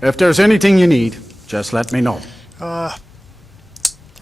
If there's anything you need, just let me know.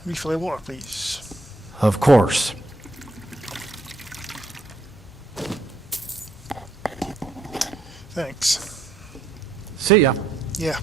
Refill of water, please. Of course. Thanks. See ya. Yeah.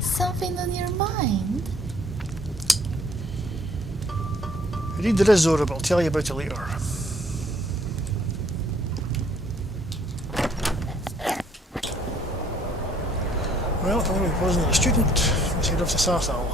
Something on your mind? Read the Rizzo, but I'll tell you about it later. Well, if I'm going to be posing as a student, let's head off to Sarthal.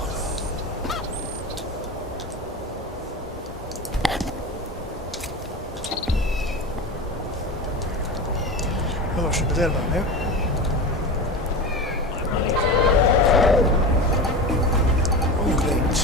Well, I should be there by now. Oh, great.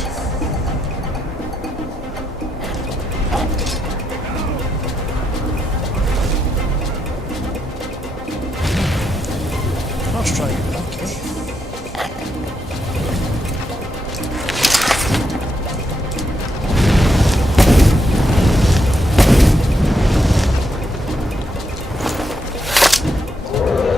Let's try it, okay.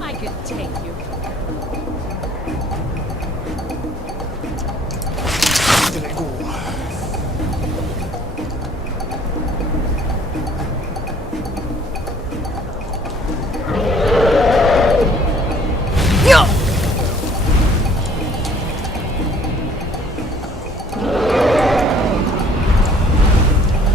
I could take you. Did it go?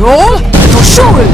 Roll? No sure!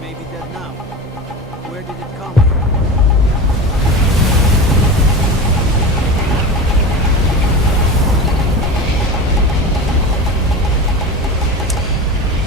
May be dead now. Where did it come from?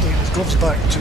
It goes back to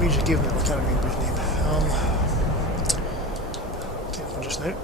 we just gave him I can't remember his name. Take it for just now.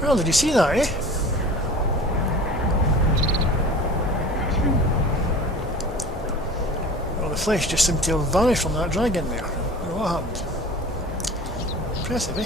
Well, did you see that, eh? Well, the flesh just seemed to have vanished from that dragon there. I don't know what happened. Impressive, eh?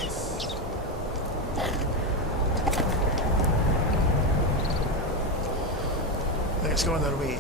Let's go on their way.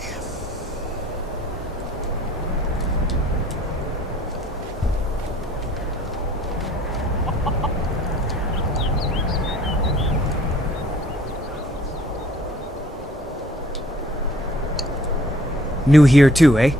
New here too, eh?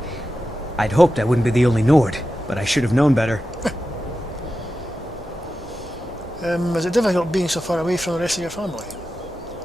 I'd hoped I wouldn't be the only Nord, but I should have known better. Is it difficult being so far away from the rest of your family?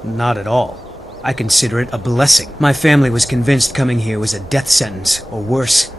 Not at all. I consider it a blessing. My family was convinced coming here was a death sentence, or worse.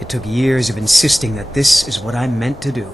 It took years of insisting that this is what I'm meant to do.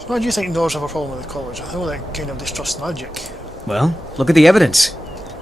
So why do you think Nords have a problem with the college? I know they kind of distrust magic. Well, look at the evidence.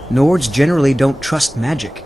Nords generally don't trust magic,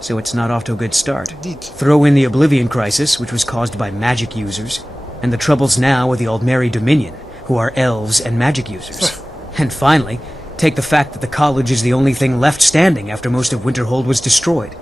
so it's not off to a good start. Indeed. Throw in the Oblivion Crisis, which was caused by magic users, and the troubles now with the Aldmeri Dominion, who are elves and magic users. And finally, take the fact that the college is the only thing left standing after most of Winterhold was destroyed.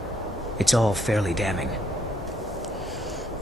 It's all fairly damning.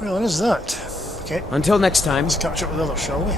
Well, there is that. Okay, Until next time. let's catch up with the others, shall we?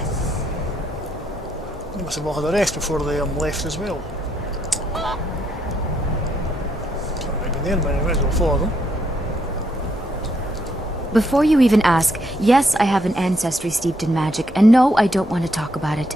They must have all had a rest before they left as well. in there, man. I might as well follow them. Before you even ask, yes, I have an ancestry steeped in magic, and no, I don't want to talk about it.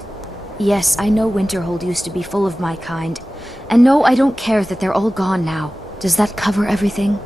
Yes, I know Winterhold used to be full of my kind, and no, I don't care that they're all gone now. Does that cover everything?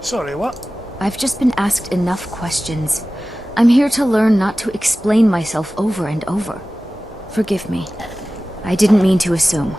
Sorry, what? I've just been asked enough questions. I'm here to learn not to explain myself over and over. Forgive me. I didn't mean to assume.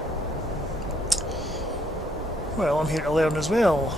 Well, I'm here to learn as well.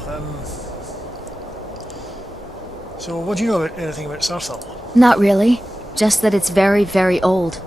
So, what do you know about anything about Sarthal? Not really. Just that it's very, very old.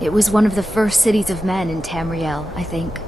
It was one of the first cities of men in Tamriel, I think.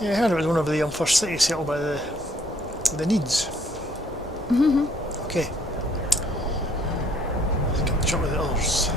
Yeah, I heard it was one of the first cities settled by the Needs. Okay. Let's catch up with the others.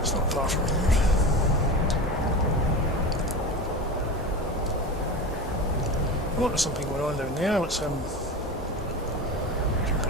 It's not far from here. Oh, there's something going on down there. Let's jump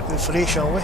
the fray, shall we?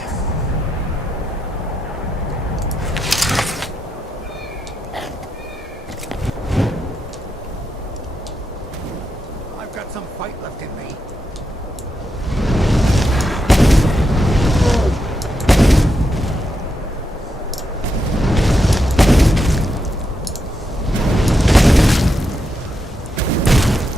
I've got some fight left in me.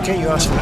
Okay, you asked for it.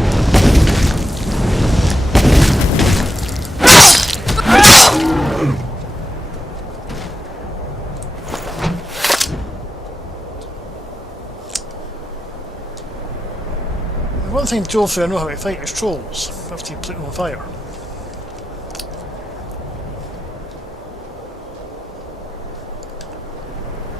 One thing Trollfair know how to fight is trolls after you put them on fire.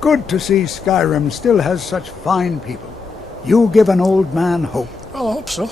Good to see Skyrim still has such fine people. You give an old man hope. Well, I hope so.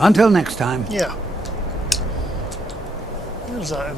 Until next time. Yeah. Where's that?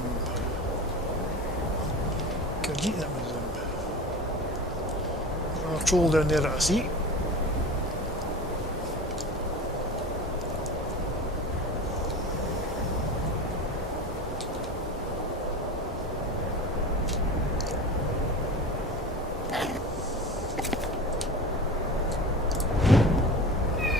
Khajiit, that was a troll down there that I see.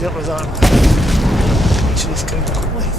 Dealt with that. Each of these kind of quickly.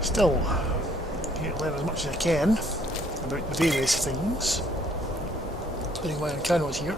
Still, you learn as much as I can about the various things, including my encounters here.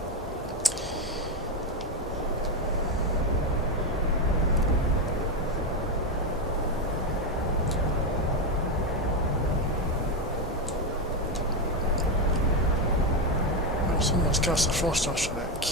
Well, someone's cast a frost back.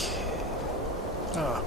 Ah,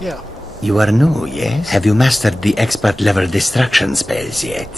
yeah. You are new, yes? Have you mastered the expert-level distraction spells yet?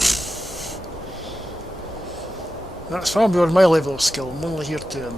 That's far beyond my level of skill. I'm only here to,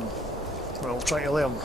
well, try to learn.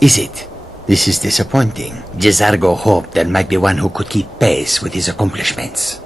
Is it? This is disappointing. Jezargo hoped there might be one who could keep pace with his accomplishments.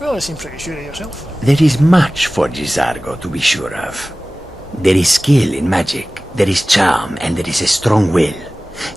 Well, you seem pretty sure of yourself. There is much for Jezargo to be sure of. There is skill in magic, there is charm, and there is a strong will.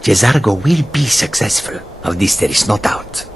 Jezargo will be successful. Of this there is no doubt.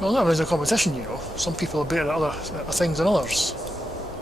Well, that was a competition, you know. Some people are better at things than others.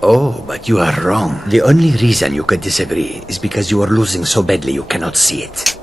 Oh, but you are wrong. The only reason you could disagree is because you are losing so badly you cannot see it.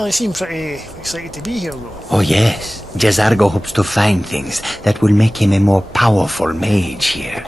Well, they seem pretty excited to be here, though. Oh yes, Jezargo hopes to find things that will make him a more powerful mage here.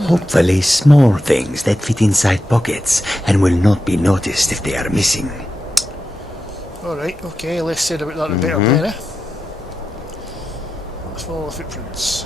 Hopefully small things that fit inside pockets and will not be noticed if they are missing. Alright, okay, less said about that the better then, eh? Let's follow the footprints.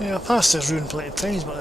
Yeah, I passed this room plenty of times, but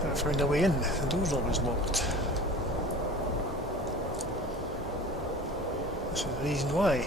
can't find a way in. The door's always locked. This is the reason why.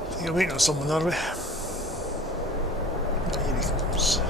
I think you're waiting on someone, are we? Here he comes.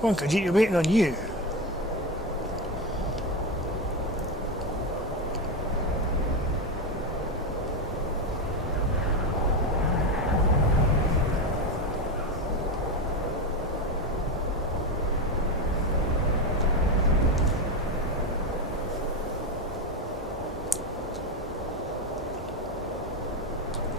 Come on, Khajiit, you're waiting on you.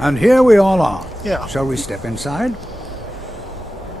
And here we all are. Yeah. Shall we step inside?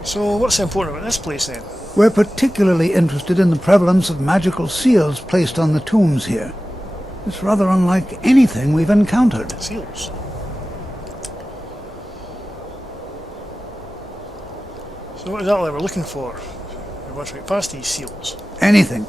So, what's important about this place then? We're particularly interested in the prevalence of magical seals placed on the tombs here. It's rather unlike anything we've encountered. Seals. So what exactly we're looking for? We want to get past these seals. Anything.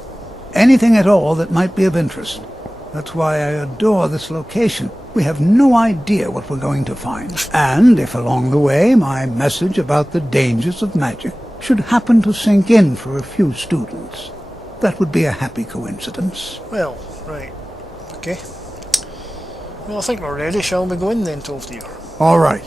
Anything at all that might be of interest. That's why I adore this location. We have no idea what we're going to find. And if along the way my message about the dangers of magic should happen to sink in for a few students, that would be a happy coincidence. Well, right. Okay. Well, I think we're ready. Shall we go in then, Tolfdir? All right.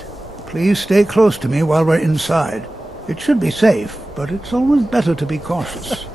Please stay close to me while we're inside. It should be safe, but it's always better to be cautious.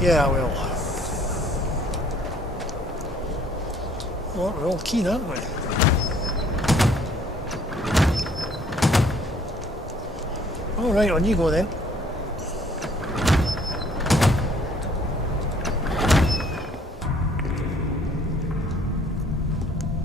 Yeah, I will. Well, we're all keen, aren't we? Alright, on you go then.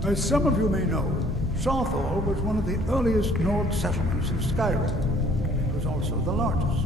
As some of you may know, Southall was one of the earliest Nord settlements of Skyrim. It was also the largest.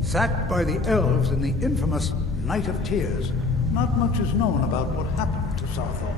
Sacked by the elves in the infamous Night of Tears, not much is known about what happened to Southall.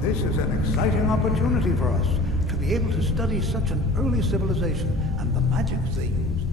This is an exciting opportunity for us to be able to study such an early civilization and the magics they used.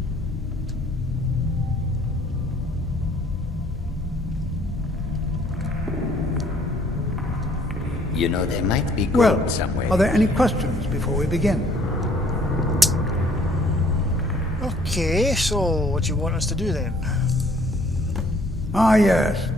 You know, there might be gold Well, somewhere. are there any questions before we begin? Okay, so what do you want us to do then? Ah, yes.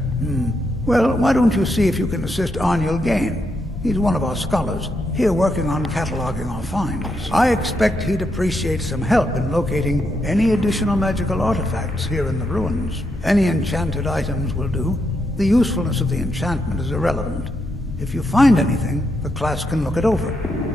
Well, why don't you see if you can assist Arniel Gain? He's one of our scholars, here working on cataloging our finds. I expect he'd appreciate some help in locating any additional magical artifacts here in the ruins. Any enchanted items will do. The usefulness of the enchantment is irrelevant. If you find anything, the class can look it over.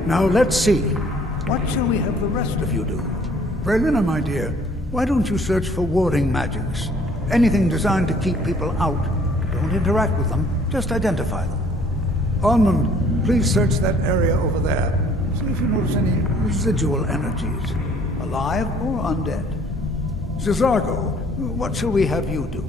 Now let's see. What shall we have the rest of you do? Brelina, my dear, why don't you search for warding magics? Anything designed to keep people out. Don't interact with them, just identify them. Almond, please search that area over there. See if you notice any residual energies, alive or undead. Zizargo, what shall we have you do?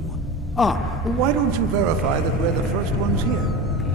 Why don't you verify that we're the first ones here?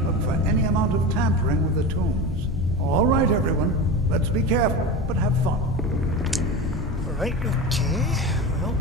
Look for any amount of tampering with the tombs. All right, everyone. Let's be careful, but have fun. Alright, okay. Well,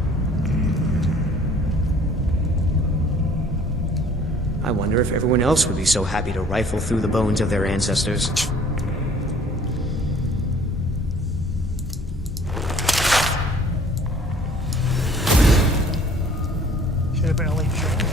I wonder if everyone else would be so happy to rifle through the bones of their ancestors. should have been a light shot.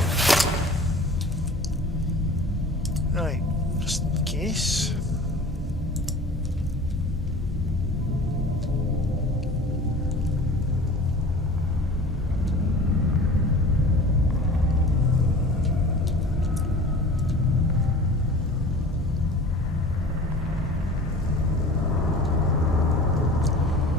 Right, just in case.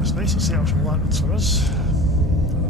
It's nice to set up some lanterns for us.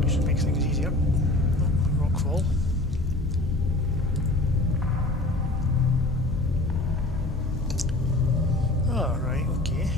Which should make things easier. Oh, rock fall. Oh, right, okay.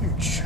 Huge.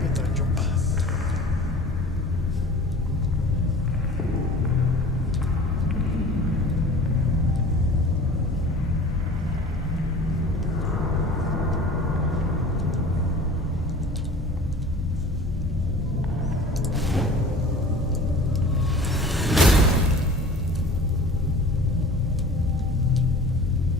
Get that jump.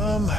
Um,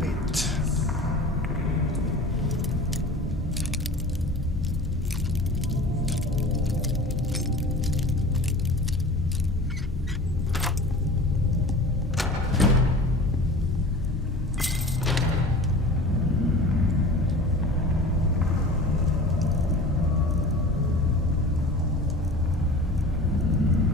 wait.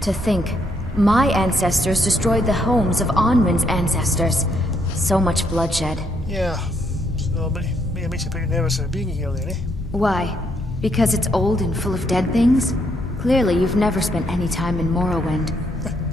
To think, my ancestors destroyed the homes of Onwin's ancestors. So much bloodshed. Yeah, so but it makes you pretty nervous about being here then, eh? Why? Because it's old and full of dead things? Clearly, you've never spent any time in Morrowind.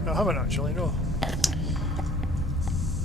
No, I haven't actually, no.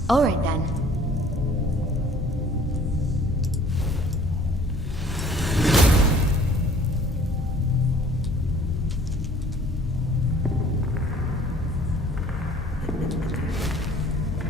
Alright then.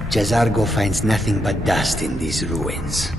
Jazargo finds nothing but dust in these ruins.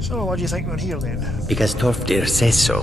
So, why do you think we're here then? Because Torfdir says so.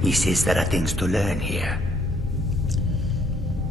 He says there are things to learn here.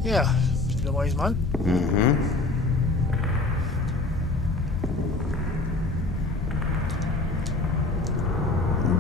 Yeah, seems a wise man.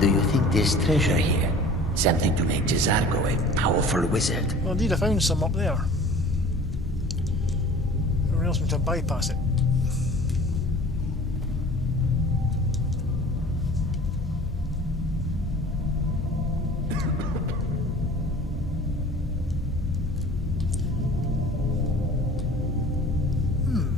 Do you think there's treasure here? Something to make Jazargo a powerful wizard? Well, indeed, I found some up there. Everyone else went to bypass it.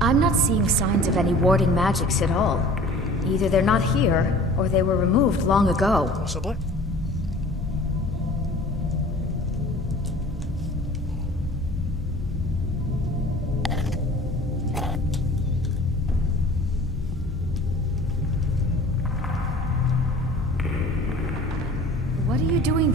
I'm not seeing signs of any warding magics at all. Either they're not here, or they were removed long ago. Possibly.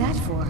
that for?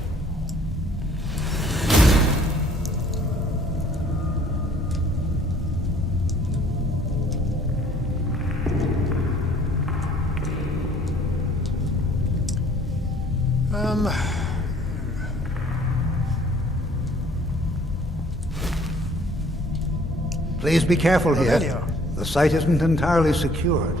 Please be careful Oh, there you here. are. The site isn't entirely secured.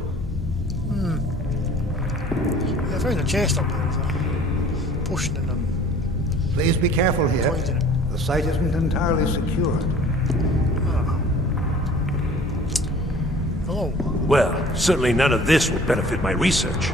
Yeah, I found a chest up there. There's a potion in them. Please be careful here. Coins in it. The site isn't entirely secured. Hello. Well, certainly none of this will benefit my research.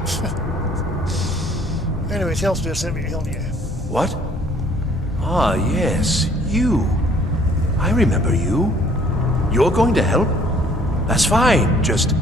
Anyway, Telstra sent me to help you. What? Ah, yes, you. I remember you. You're going to help? That's fine. Just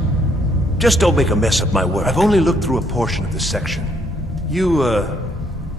don't make a mess of my work. I've only looked through a portion of this section. You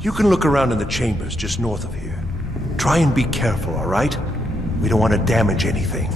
can look around in the chambers just north of here. Try and be careful, all right? We don't want to damage anything.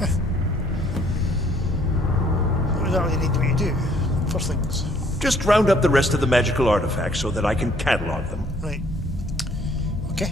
What does that really need me to do? First things. Just round up the rest of the magical artifacts so that I can catalog them. Right. Okay.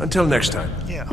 Until next time. Yeah.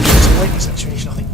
It's a likely situation, I think.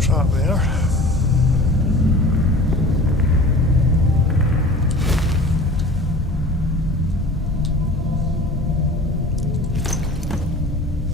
Trap there.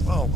Wow.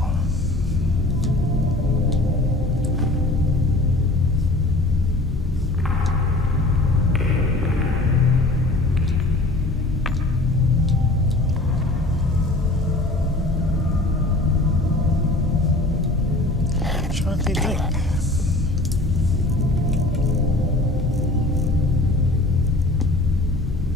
Shanty drink.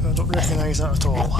I don't recognise that at all.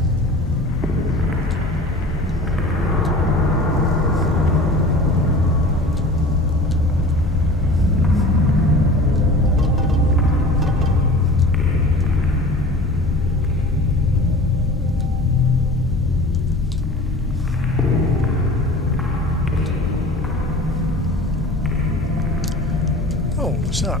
Oh, what's that?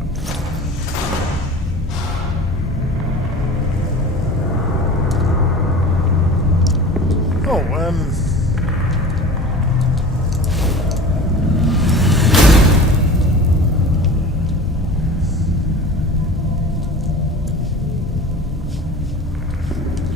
Oh,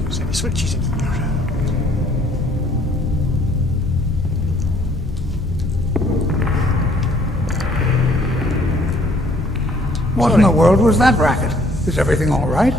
there's any switches in here. What in the world was that racket? Is everything all right?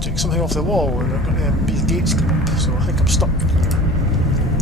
Took something off the wall and I've got these gates come up, so I think I'm stuck in here.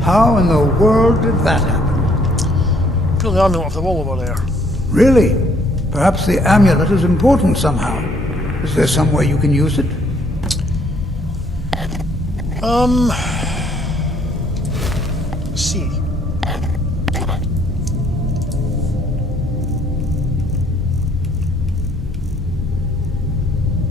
How in the world did that happen? Pull the amulet off the wall over there. Really? Perhaps the amulet is important somehow. Is there some way you can use it? Let's see.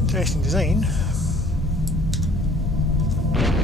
Interesting design.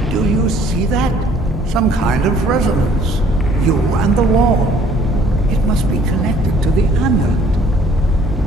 Do you see that? Some kind of resonance. You and the wall. It must be connected to the amulet.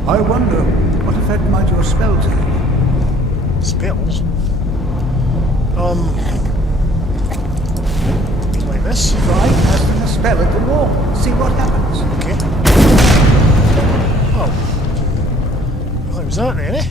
I wonder, what effect might your spell take? Spells. Like this. Try casting a spell at the wall. See what happens. Okay. Oh. Well, was that then, eh?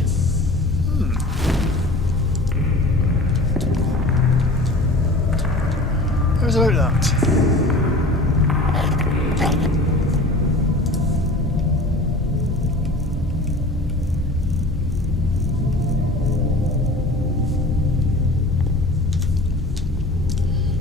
How's about that?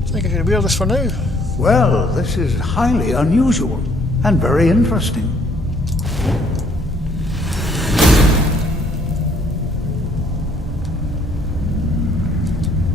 I think I'm going to wear this for now. Well, this is highly unusual. and very interesting.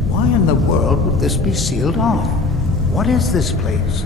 Why in the world would this be sealed off? What is this place?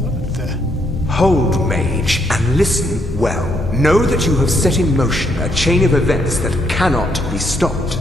What the... Hold, mage, and listen well. Know that you have set in motion a chain of events that cannot be stopped.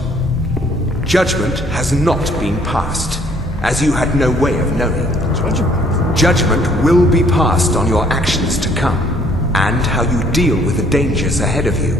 Judgment has not been passed, as you had no way of knowing. Judgment? Judgment will be passed on your actions to come, and how you deal with the dangers ahead of you.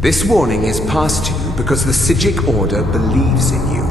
This warning is passed to you because the Psijic Order believes in you.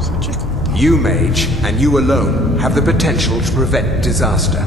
Psijic? You, mage, and you alone, have the potential to prevent disaster.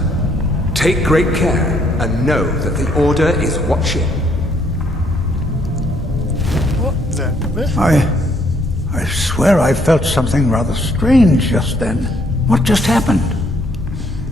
Take great care, and know that the Order is watching. What the... I swear I felt something rather strange just then. What just happened?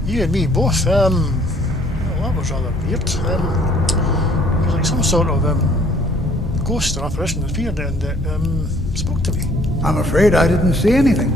You and me both, well, that was rather weird. It was like some sort of, ghost or apparition appeared and it, spoke to me. I'm afraid I didn't see anything.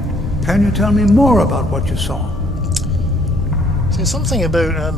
Can you tell me more about what you saw? Said something about,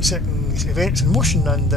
setting events in motion and,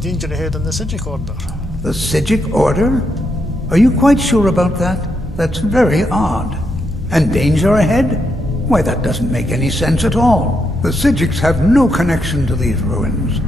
danger ahead in the Psijic Order. The Psijic Order? Are you quite sure about that? That's very odd. And danger ahead? Why, that doesn't make any sense at all. The Psijics have no connection to these ruins,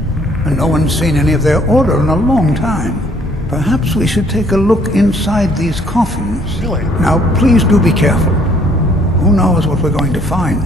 and no one's seen any of their order in a long time. Perhaps we should take a look inside these coffins. Really? Now, please do be careful. Who knows what we're going to find?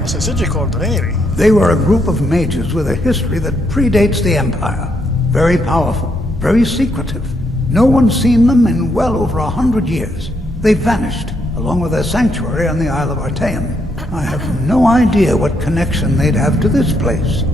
What's the Psijic Order anyway? They were a group of mages with a history that predates the Empire. Very powerful, very secretive. No one's seen them in well over 100 years. They vanished, along with their sanctuary on the Isle of Artaeum. I have no idea what connection they'd have to this place.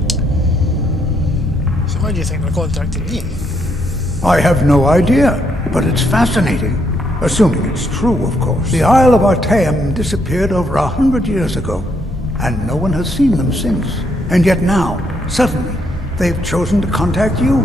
So why do you think they're contacting me? I have no idea, but it's fascinating. Assuming it's true, of course. The Isle of Artaeum disappeared over 100 years ago, and no one has seen them since. And yet now, suddenly, they've chosen to contact you.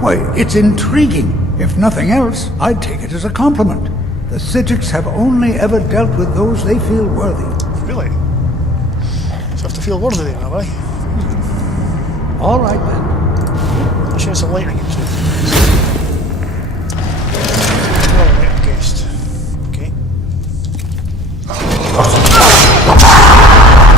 Why, it's intriguing. If nothing else, I'd take it as a compliment. The Psijics have only ever dealt with those they feel worthy. Really? So I have to feel worthy then, have I? All right, then. I'll share some light against it. Well, I might have guessed. Okay.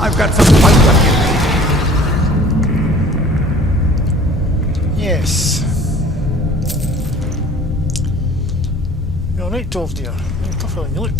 I've got some fight left in me. Yes. You're alright, Tove dear. You're tougher than you look.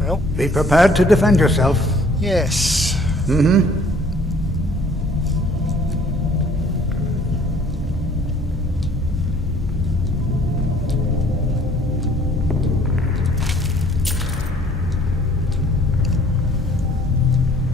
Well, Be prepared to defend yourself. yes. Mm-hmm.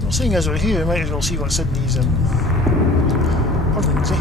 Well, seeing as we're here, we might as well see what's in these, ordnance, eh?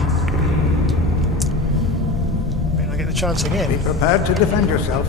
Might not get the chance Be again. prepared to defend yourself.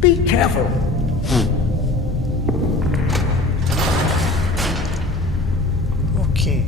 Be careful. Okay.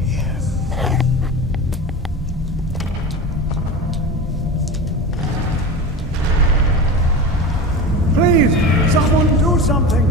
Please, someone do something.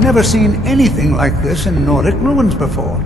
never seen anything like this in Nordic ruins before.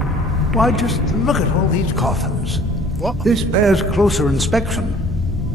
Why, just look at all these coffins. What? This bears closer inspection.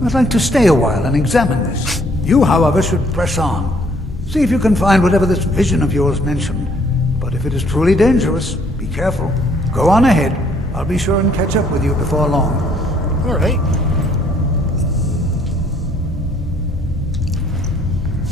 I'd like to stay a while and examine this. You, however, should press on. See if you can find whatever this vision of yours mentioned. But if it is truly dangerous, be careful. Go on ahead. I'll be sure and catch up with you before long. Alright.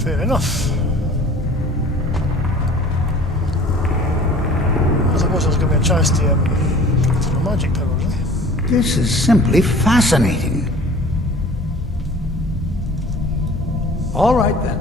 Fair enough. I suppose there's going to be a chance to the magic power, really. This is simply fascinating. All right, then.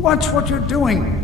Watch what you're doing.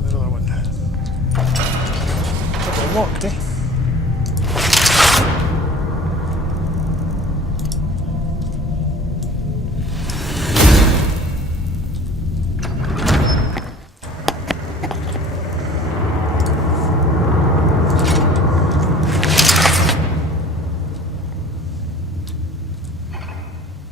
Another one. Double locked, eh?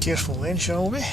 Careful then, shall we?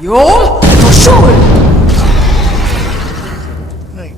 You'll show it! Right.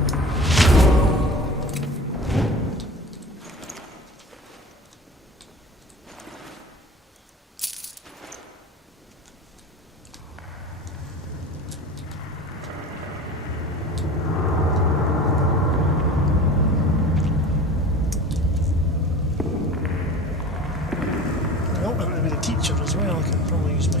With a teacher as well, I can probably use my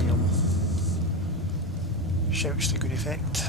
shouts to good effect.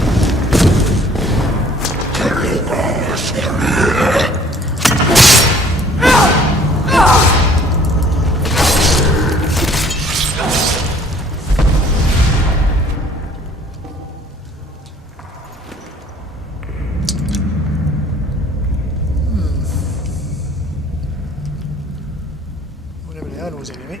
Whatever the arrows anyway.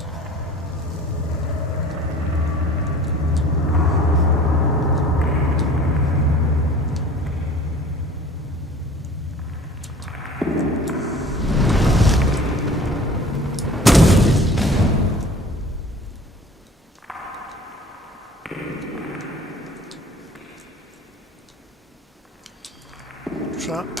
trap.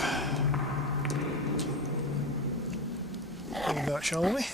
Leave that, shall we?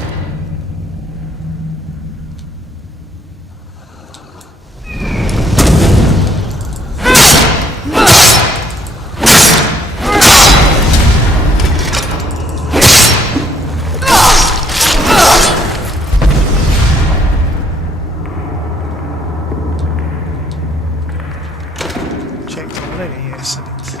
Checked already, yes, I did.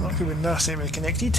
That could be nasty if we're connected.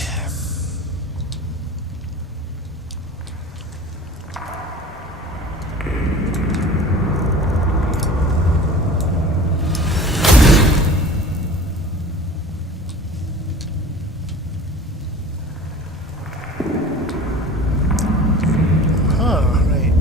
Ah, right.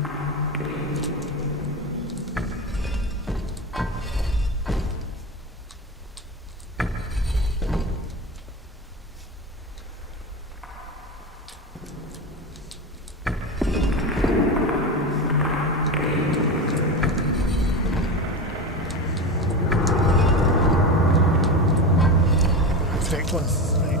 Correct one. Right.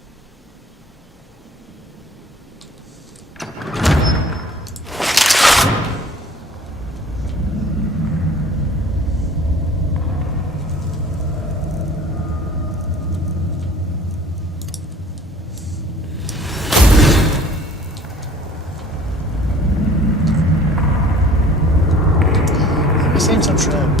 Seems a trap.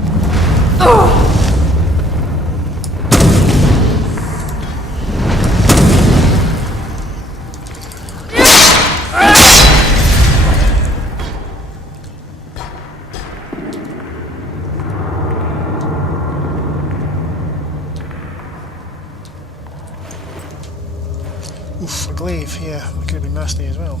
Oof, a glaive, yeah, that could have been nasty as well.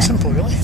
Simple, really.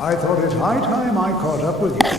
I thought it high time I caught up with you.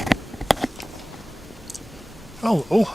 Hello.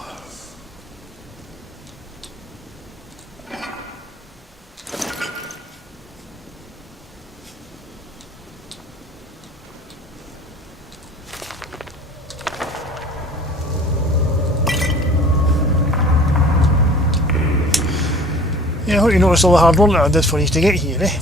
Yeah, I hope you noticed all the hard work that I did for you to get here, eh?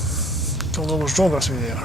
All those drawbacks through there.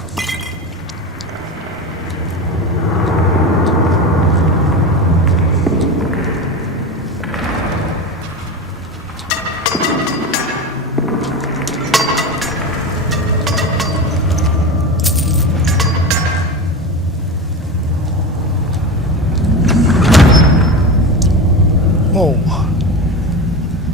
Whoa.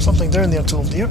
Something down there, told dear.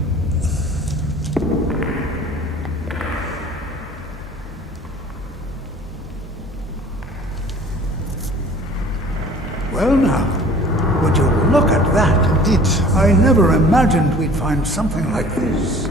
Well now, would you look at that? Indeed. I never imagined we'd find something like this.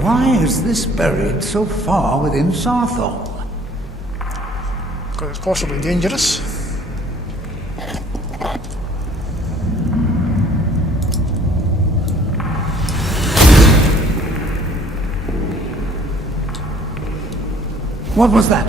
Why is this buried so far within Sarthol? Because it's possibly dangerous. What was that?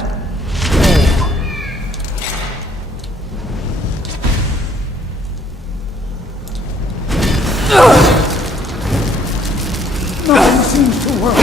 Nothing seems to work.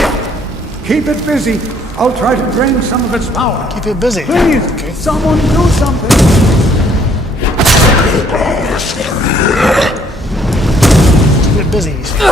Keep it busy. I'll try to drain some of its power. Keep it busy. Please, Okay. someone do something. Keep it busy. I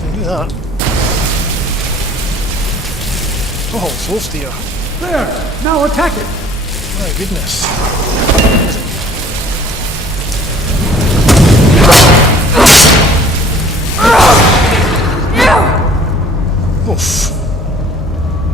can do that. Oh, so dear. There, now attack it. My goodness. Oof.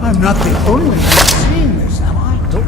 I'm not the only one seeing this, am I? Nope.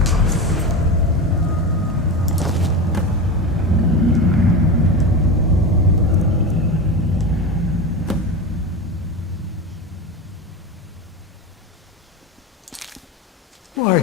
Why,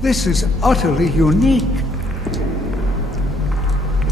this is utterly unique.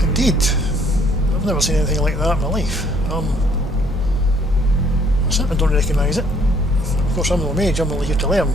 Indeed. I've never seen anything like that in my life. I certainly don't recognise it. Of course, I'm no mage, I'm only here to learn.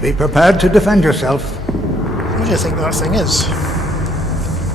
Be prepared to defend yourself. What do you think that thing is?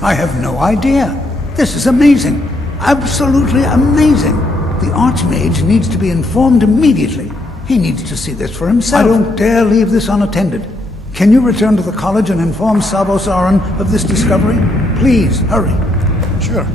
I have no idea. This is amazing. Absolutely amazing. The Archmage needs to be informed immediately. He needs to see this for himself. I don't dare leave this unattended. Can you return to the college and inform Savos Aran of this discovery? Please, hurry. Sure.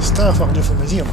Staff that'll do for the museum.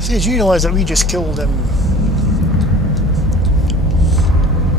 See, did you realise that we just killed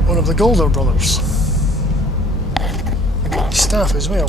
one of the Golder brothers? We got his staff as well.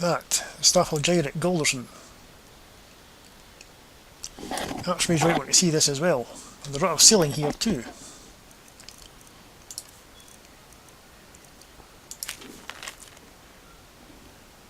That, staff of Jairek Golderson. Archmage might want to see this as well. And there's a lot of ceiling here too.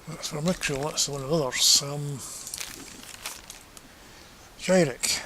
That's for MacLeod, that's one of the others. Jairek.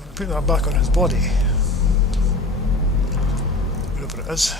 I'll put that back on his body. Whatever it is.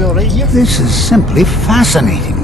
be alright here? This is simply fascinating.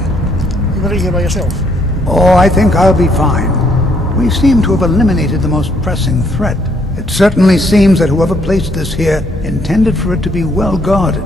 You be right here by yourself? Oh, I think I'll be fine. We seem to have eliminated the most pressing threat. It certainly seems that whoever placed this here intended for it to be well guarded.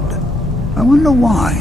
I wonder why.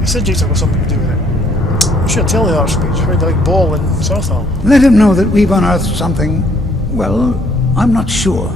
The Sigils have something to do with it. We should tell the Archmage. Found a big ball in Southall. Let him know that we've unearthed something, well, I'm not sure.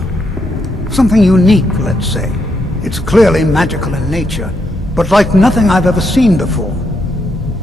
Something unique, let's say. It's clearly magical in nature, but like nothing I've ever seen before.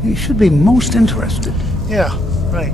He should be most interested. Yeah, right.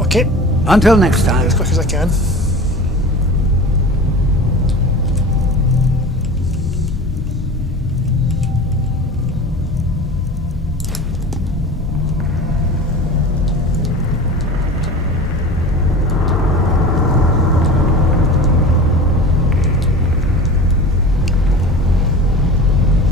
Okay, Until next time. as quick as I can.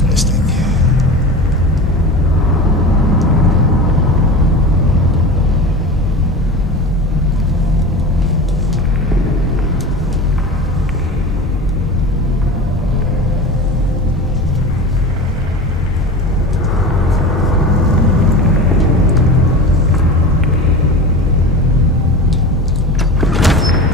Interesting.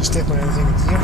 Step on anything here.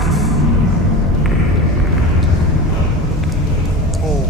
Oh.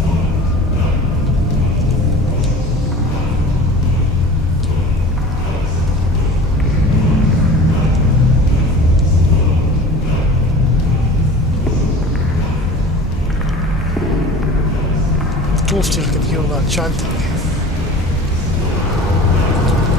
Toasty can hear that chanting.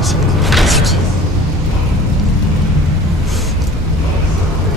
See anything left.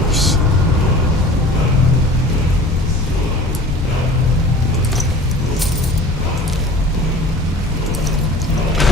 Nice.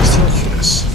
Still curious.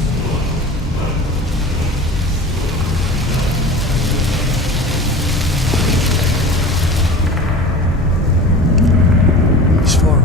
Nice form.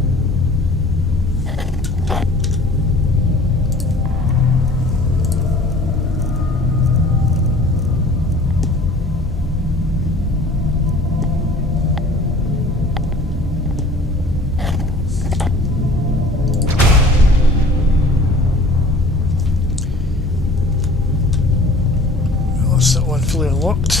That's that one fully unlocked.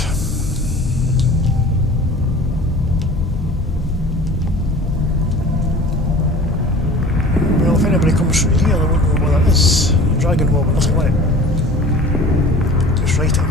Well, if anybody comes through here, they won't know what that is. Dragon Ball, but nothing like it. Just writing.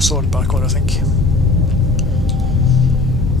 Sword back on, I think. I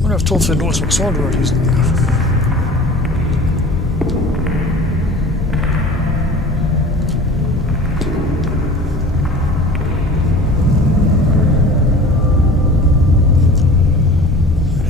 wonder if Tolfrey knows what sword we were using there.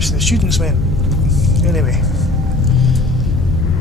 So the students went. Anyway.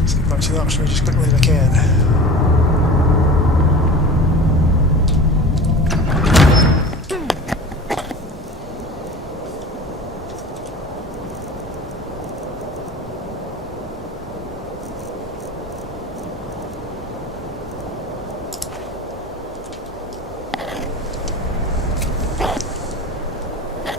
Let's get back to the Archmage as quickly as I can.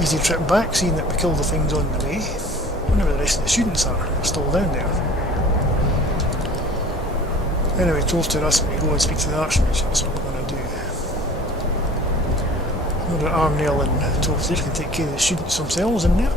Easy trip back, seeing that we killed the things on the way. I wonder where the rest of the students are. They're still down there. Anyway, told to us we go and speak to the Archmage. That's what we're going to do. I know that Armnail and Tolfdir can take care of the students themselves in there.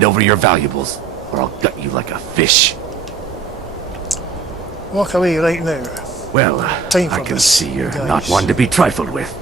hand over your valuables, or I'll gut you like a fish. Walk away right now. Well, Time for I can this, see you're guys. not one to be trifled with.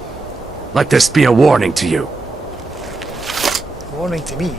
Let this be a warning to you. Warning to me.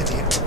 Idiot.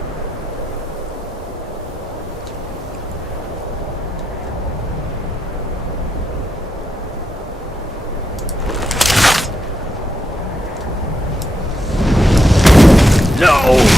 No!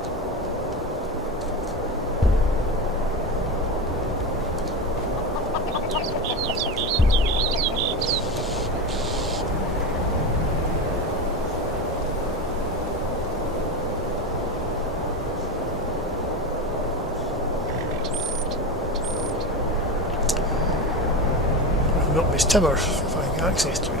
Not Miss Timber if I get access to it.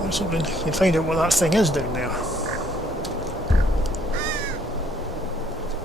Or something. You can find out what that thing is down there. I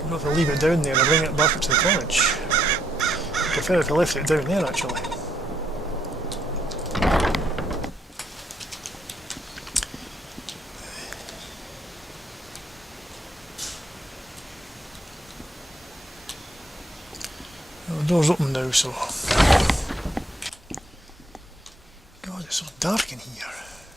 don't know if I leave it down there and bring it back up to the college. I prefer if I left it down there actually. Well, the door's open now, so. God, it's so dark in here.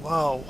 Wow,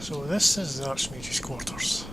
so this is the Archmage's quarters.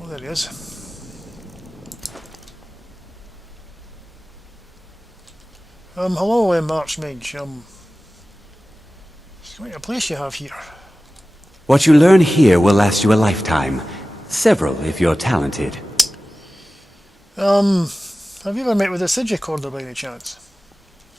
Oh, there he is. Hello, Archmage. It's quite a place you have here. What you learn here will last you a lifetime. Several, if you're talented. Have you ever met with a Sigicorder by any chance?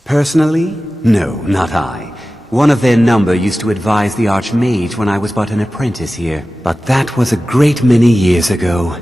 Personally? No, not I. One of their number used to advise the Archmage when I was but an apprentice here. But that was a great many years ago,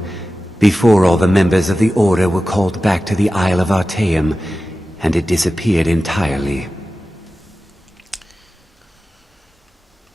before all the members of the Order were called back to the Isle of Artaeum, and it disappeared entirely.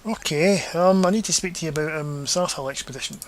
Okay, I need to speak to you about Safhal expedition.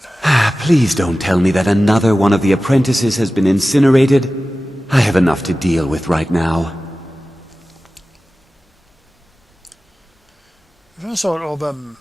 Please don't tell me that another one of the apprentices has been incinerated. I have enough to deal with right now. Some sort of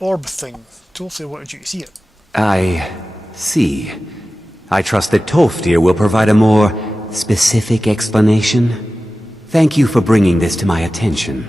orb thing. Totally wanted you to see it. I see. I trust that Tolfdir will provide a more specific explanation. Thank you for bringing this to my attention.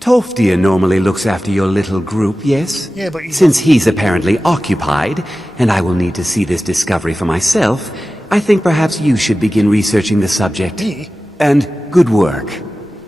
Tolfdir normally looks after your little group, yes? Yeah, but since he's apparently occupied, and I will need to see this discovery for myself, I think perhaps you should begin researching the subject. Me? And good work.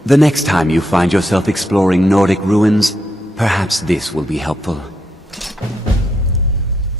The next time you find yourself exploring Nordic ruins, perhaps this will be helpful.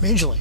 Majorly.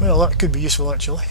Well, that could be useful, actually.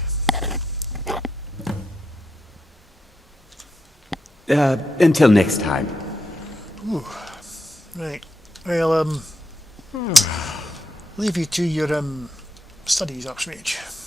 Until next time. Ooh. Right. Well, leave you to your, studies, Archmage.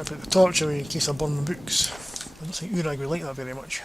better put the torch away in case I burn the books. I don't think Urag would like that very much.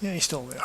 Yeah, he's still there.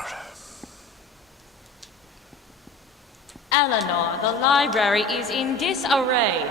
Eleanor, the library is in disarray.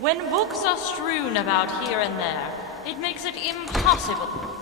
When books are strewn about here and there, it makes it impossible.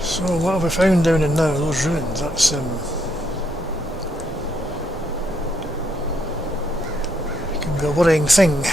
So what have we found down in now? Those ruins, that's can be a worrying thing.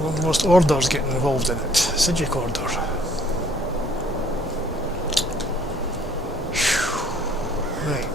Almost orders getting involved in it. Sijic order. Right.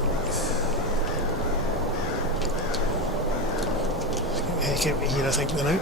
Let's get the heck out of here, I think, now.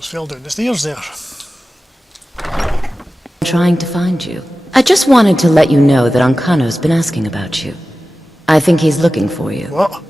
Fell down the stairs there. Trying to find you. I just wanted to let you know that Ancano's been asking about you. I think he's looking for you. What?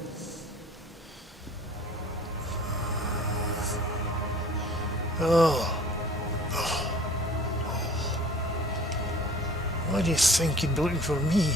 Why do you think he'd be looking for me?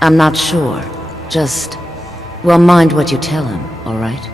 I'm not sure. Just, well, mind what you tell him, all right?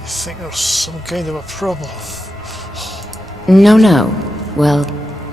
I think there's some kind of a problem. No. Well,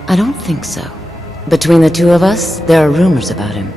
I don't think so. Between the two of us, there are rumors about him.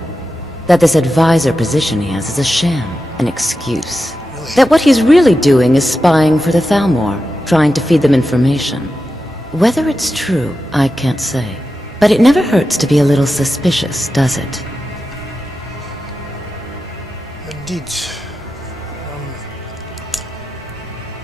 That this advisor position he has is a sham, an excuse. Really? That what he's really doing is spying for the Thalmor, trying to feed them information. Whether it's true, I can't say. But it never hurts to be a little suspicious, does it? Indeed.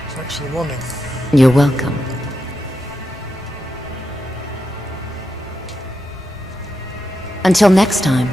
Thanks for the warning. You're welcome. Until next time. He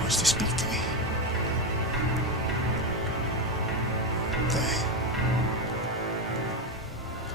wants to speak to me.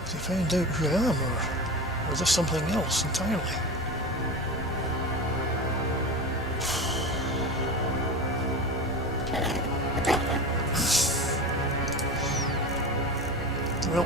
Has he found out who I am, or is this something else entirely? Well,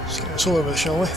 let's get this over with, shall we? I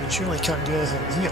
mean, surely can't do anything here.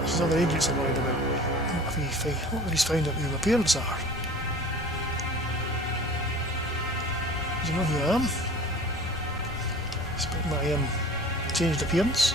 What's his other agents are worried about? What if he's found out who my parents are? Does he know who I am? Despite my changed appearance?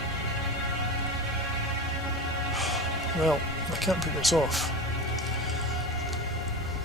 Well, I can't put this off.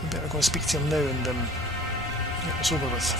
I better go and speak to him now and get this over with.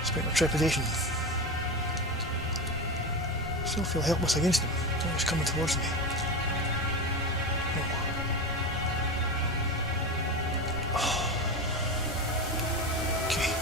Despite my trepidation. I still feel helpless against him. He's always coming towards me. Okay.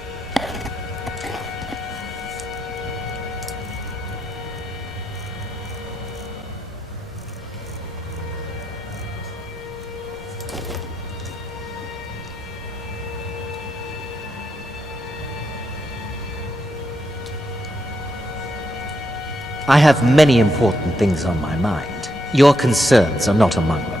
I have many important things on my mind. Your concerns are not among them.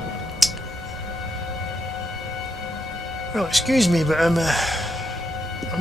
Well, excuse me, but I'm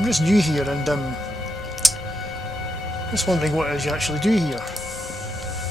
just new here and just wondering what it is you actually do here.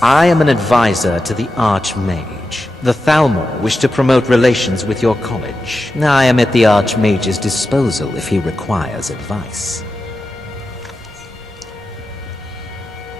I am an advisor to the Archmage. The Thalmor wish to promote relations with your college. I am at the Archmage's disposal if he requires advice.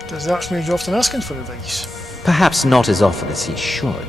Does the Archmage often asking for advice? Perhaps not as often as he should.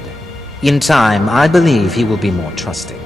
In time, I believe he will be more trusting.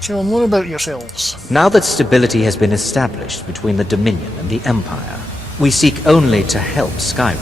Tell me more about yourselves. Now that stability has been established between the Dominion and the Empire, we seek only to help Skyrim,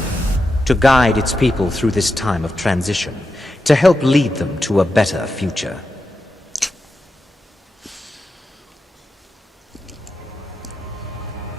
to guide its people through this time of transition, to help lead them to a better future.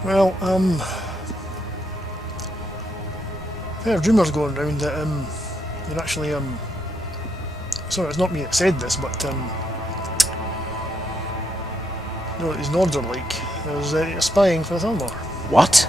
Well, there are rumours going around that you're actually sorry, it's not me that said this, but you know what these nods are like. There's spying for the Thalmor. What?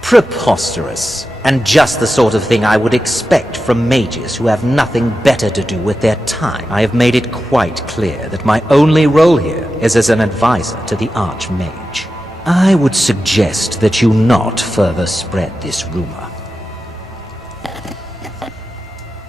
Preposterous. And just the sort of thing I would expect from mages who have nothing better to do with their time. I have made it quite clear that my only role here is as an advisor to the Archmage. I would suggest that you not further spread this rumor.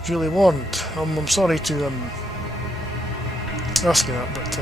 Really warned. I'm sorry to ask you that, but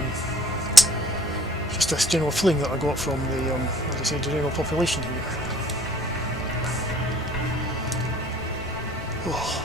just this general feeling that I got from the, as I said, the general population here. Oh.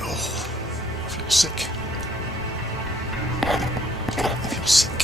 Oh, I feel sick. I feel sick.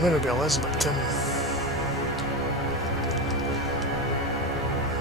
Mirabelle is, but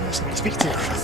let me speak to her.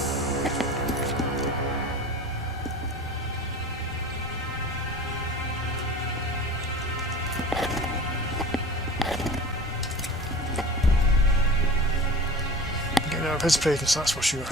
Getting out of his presence, that's for sure.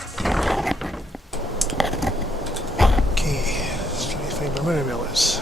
Okay, let's try to find where Mirabelle is.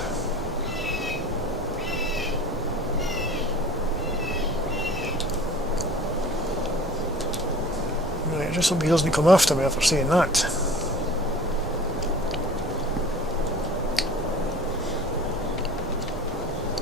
Right, just hope he doesn't come after me after saying that.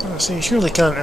I say, he surely can't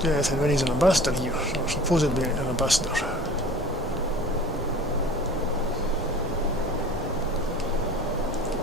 do anything when he's an ambassador here, or supposedly an ambassador.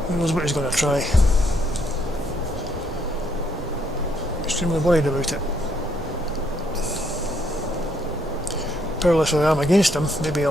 Who knows what he's going to try. Extremely worried about it. Powerless I am against him, maybe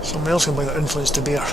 someone else can bring that influence to bear.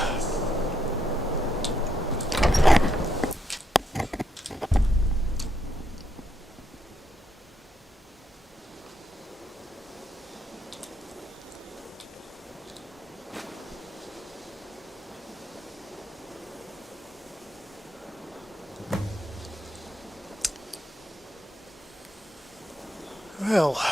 Well,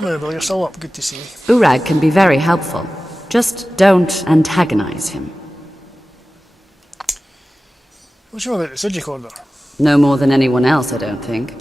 Mirabelle, you're still up. Good to see you. Urag can be very helpful. Just don't antagonize him. What's wrong about the Sijic Order? No more than anyone else, I don't think.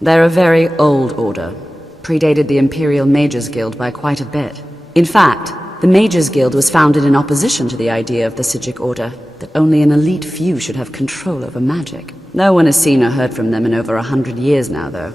They're a very old order. Predated the Imperial Mages Guild by quite a bit. In fact, the Mages Guild was founded in opposition to the idea of the Sijic Order, that only an elite few should have control over magic. No one has seen or heard from them in over 100 years now, though.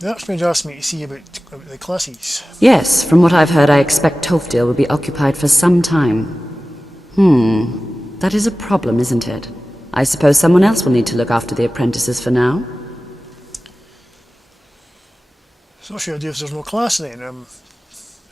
The Archmage asked me to see about the classes. Yes, from what I've heard, I expect Tolfdale will be occupied for some time. That is a problem, isn't it? I suppose someone else will need to look after the apprentices for now. So what should I do if there's no class then?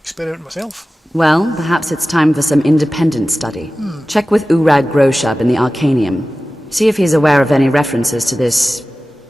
Experiment myself? Well, perhaps it's time for some independent study. Check with Urag Groshab in the Arcanium. See if he's aware of any references to this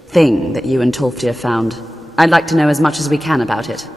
thing that you and Tolfdir found. I'd like to know as much as we can about it.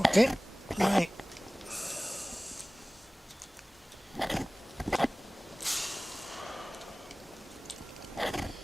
Okay, right.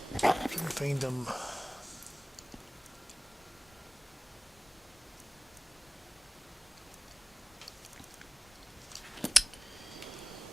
Trying to find them.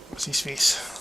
What's his face?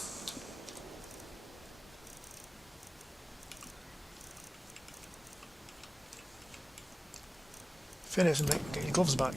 Finish and get your gloves back.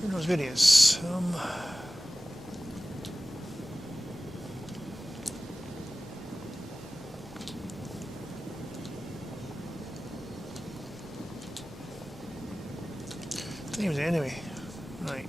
Who knows where he is? He was anyway. Right.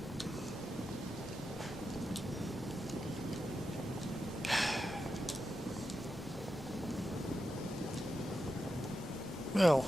Well.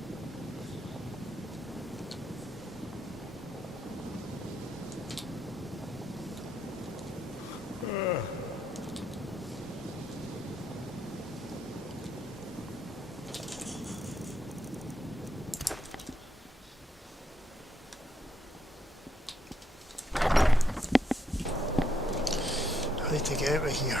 I need to get out of here.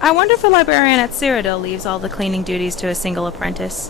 I wonder if a librarian at Cyrodiil leaves all the cleaning duties to a single apprentice.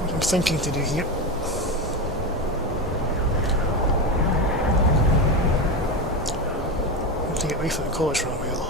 What I'm thinking to do here. To get away from the college for a while.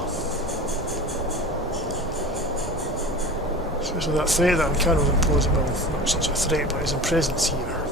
Especially that threat that Uncano was imposing, well, not such a threat, but his presence here.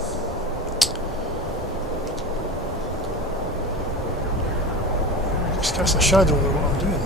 Just cast a shadow over what I'm doing.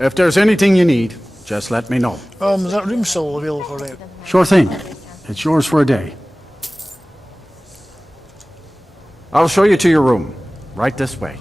If there's anything you need, just let me know. Is that room still available for rent? Sure thing. It's yours for a day. I'll show you to your room. Right this way.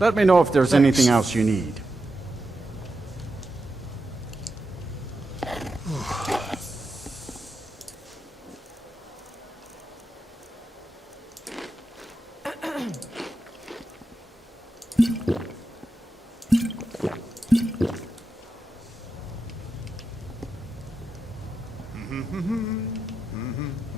Let me know if there's anything else you need.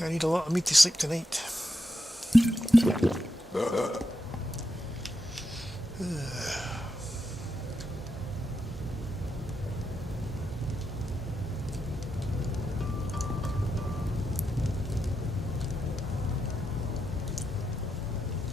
I need a lot of meat to sleep tonight.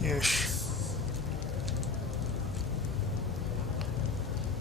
Yes.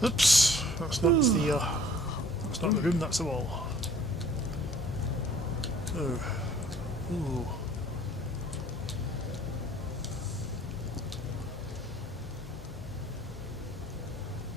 Oops, that's not the room, that's the wall. Oh. Ooh.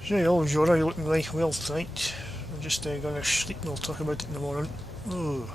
So, oh, Jorah, you're looking right well tonight. I'm just gonna sleep and we'll talk about it in the morning. Oh,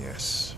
yes.